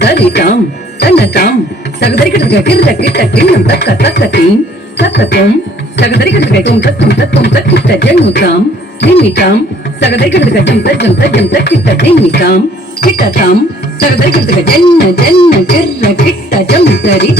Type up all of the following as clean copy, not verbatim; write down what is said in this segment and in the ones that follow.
தரிதாம் தன்னதாம் சகதரிக்கிறதுக்கு கிட்ட கிட்ட கிண்ணம் தக்க தக்கத்தீம் தக்கத்தும் சகதரிக்கிறதுக்கு தும் தத்தும் தத்தும் தக்கிட்ட ஜன்முதாம் நிமிதாம் சகதரிக்கிறதுக்கு ஜம் தஜம் தஜம் தக்கிட்ட நிமிதாம் கிட்டதாம் சகதரிக்கிறதுக்கு ஜன்ன ஜன்ன கிர்ர கிட்ட ஜம் தரி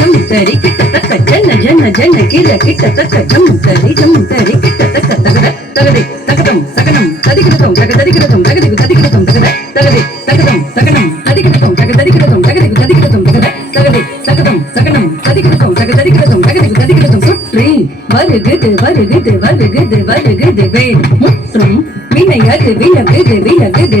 கிட்ட தக்க ஜன்ன ஜன்ன ஜன்ன கிர்ர கிட்ட தக்க ஜம் தரி கிட்ட தக்க தகத தகதி தகதம் சகனம் ததிகிடதும் தகதரிக்கிறதும் தகதி ததிகிடதும் தகத தகதி தகதம் சகனம் ததிகிடதும் தகதரிக்கிறதும் தகதி ததிகிடதும் தகத தகதி தகதம் சகனம் ததிகிடதும் தகதரிக்கிறதும் தகதி ததிகிடதும் சுற்றி வருகுது வருகுது வருகுது வருகுது வேல் முற்றும் வினையது விலகுது விலகுது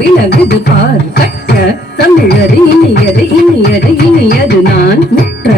விலகுது பார் கற்ற தமிழரு இனியது இனியது இனியது நான் முற்ற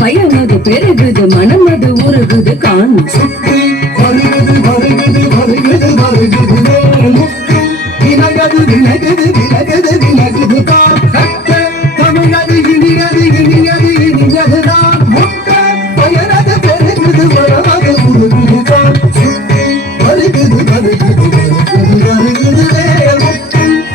பயனது பெருகுது மனமது உருகுது கான் சுற்றி வருகுது வருகுது வருகுது வருகுது வேல் முற்றும் விலகுது விலகுது விலகுது விலகுது பார் கற்ற தமிழரு இனியது இனியது இனியது நான் முற்ற பயனது பெருகுது மனமது உருகுது கான் சுற்றி வருகுது வருகுது வருகுது வருகுது வேல் முற்றும்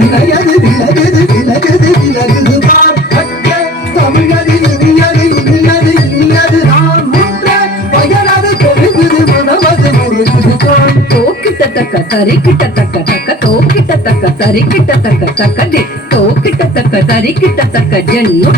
விலகுது விலகுது விலகுது விலகுது பார் கற்ற தமிழரு இனியது இனியது இனியது நான் முற்ற பயனது பெருகுது மனமது உருகுது கான் தோக்கிட்ட தக்க தரிக்கிட்ட தக்க தக்க தோக்கிட்ட தக்க தரிக்கிட்ட தக்க தக்க தி தோக்கிட்ட தக்க தரிக்கிட்ட தக்க ஜன்னு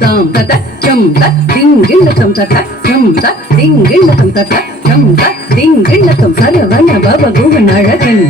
தாம் தத ஜம் தத் திங்கிண்ணதம் தத ஜம் தத் திங்கிண்ணதம் தத ஜம் தத் திங்கிண்ணதம் சரவண பவ குகன் அழகன்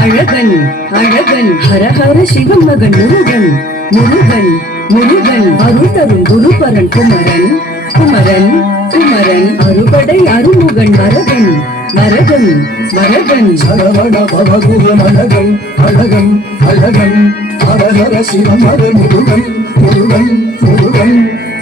அழகன் அழகன் ஹரஹர சிவன் மகன் முருகன் முருகன் முருகன் அருள் தரும் குருபரன் குமரன் குமரன் குமரன் அறுபடை அருமுகன் வரகன் வரகன் வரகன் சரவண பவகுகன் அழகன் அழகன் அழகன் ஹரஹர சிவன் மகன் முருகன் முருகன் முருகன்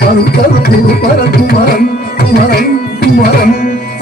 அருள்தரும் குருபரன் குமரன் குமரன் குமரன்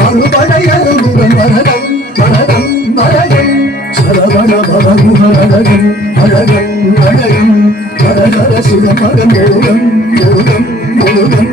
அறுபடை அருமுகன் வரகன் வரகன் வரகன் சரவண பவகுகன் அழகன் அழகன் அழகன் ஹரஹர சிவன் மகன் முருகன் முருகன் முருகன்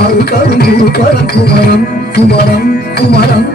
அருள்தரும் குருபரன் குமரன் குமரன் குமரன்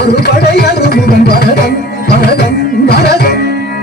அறுபடை அருமுகன் வரதன் வரதன் வரதன்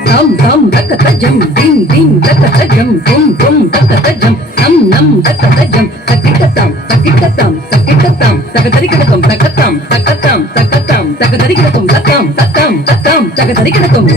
தம் தம் தக்க தஜம் திங் திங் தக்க தஜம் தும் தும் தக்க தஜம் நம் நம் தக்க தஜம் தக்கிட்டதாம் தக்கிட்டதாம் தக்கிட்டதாம் தகதரிக்கிடதும் தக்கத்தாம் தக்கத்தாம் தக்கத்தாம் தகதரிக்கிடதும் தக்காம் தக்காம் தக்காம் தகதரிக்கிடதும்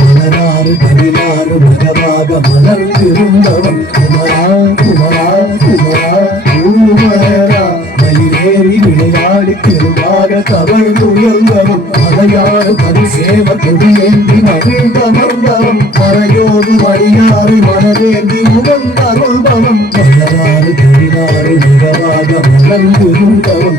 மலராறு தமிழாறு மதமாக மலர்ந்திருந்தவன் குமரா குமரா குமரா குமரா மயிலேறி விளையாடி திருவாக தவழ்ந்து உயர்ந்தவன் மலையாறு பரிசேவ கொடியேந்தி மகிழ்ந்தமர்ந்தவன் மறையோடு மணியாறு மனதேந்தி உகந்தருள்பவன் மலராறு தமிழாறு மிகவாக மலர்ந்திருந்தவன்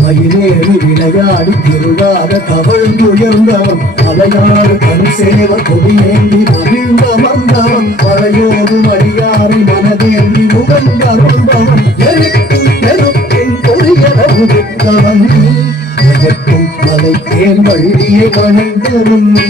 மயிலேறி விளையாடி திருவாக தவழ்ந்து உயர்ந்தவன் மலையாறு பரிசேவ கொடியேந்தி மகிழ்ந்தமர்ந்தவன் மறையோடு மணியாறு மனதேந்தி உகந்தருள்பவன் உதித்தவன் உயர்த்தும் மலை தேன் வழியை வணங்கவன் நீ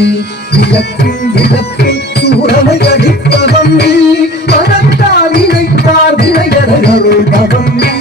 விளக்கில் விளக்கில் சூரமை அடிப்பவன் நீ மனத்தால் நினைத்தார் விளையருள்பவன் நீ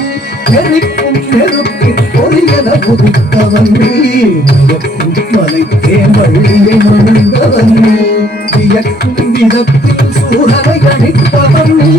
நெருக்கும் நெருப்பில் பொறியன உதித்தவன் நீ உயர்த்தும் மலை தேன் வழியை வணங்கவன் நீ விளக்கும் விளக்கில் சூரமை அடிப்பவன் நீ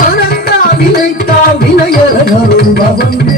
மனத்தால் நினைத்தார் விளையருள்பவன் நீ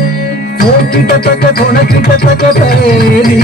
கிட்ட தக்க துணக்கிட்ட தக்க தேதி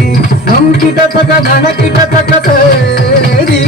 நம் கிட்ட தக்க நனக்கிட்ட தக்க தேதி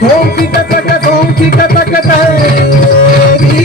தோம் கிட்ட தக்க தேதி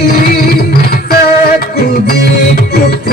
தக்குதி குத்த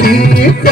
கிட்ட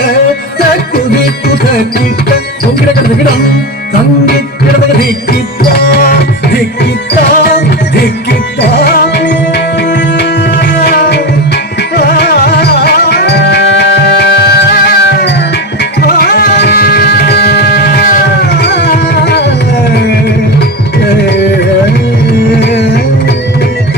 தக்குதி குத்த கிட்ட உங்கிட்ட கிடம் சங்கீத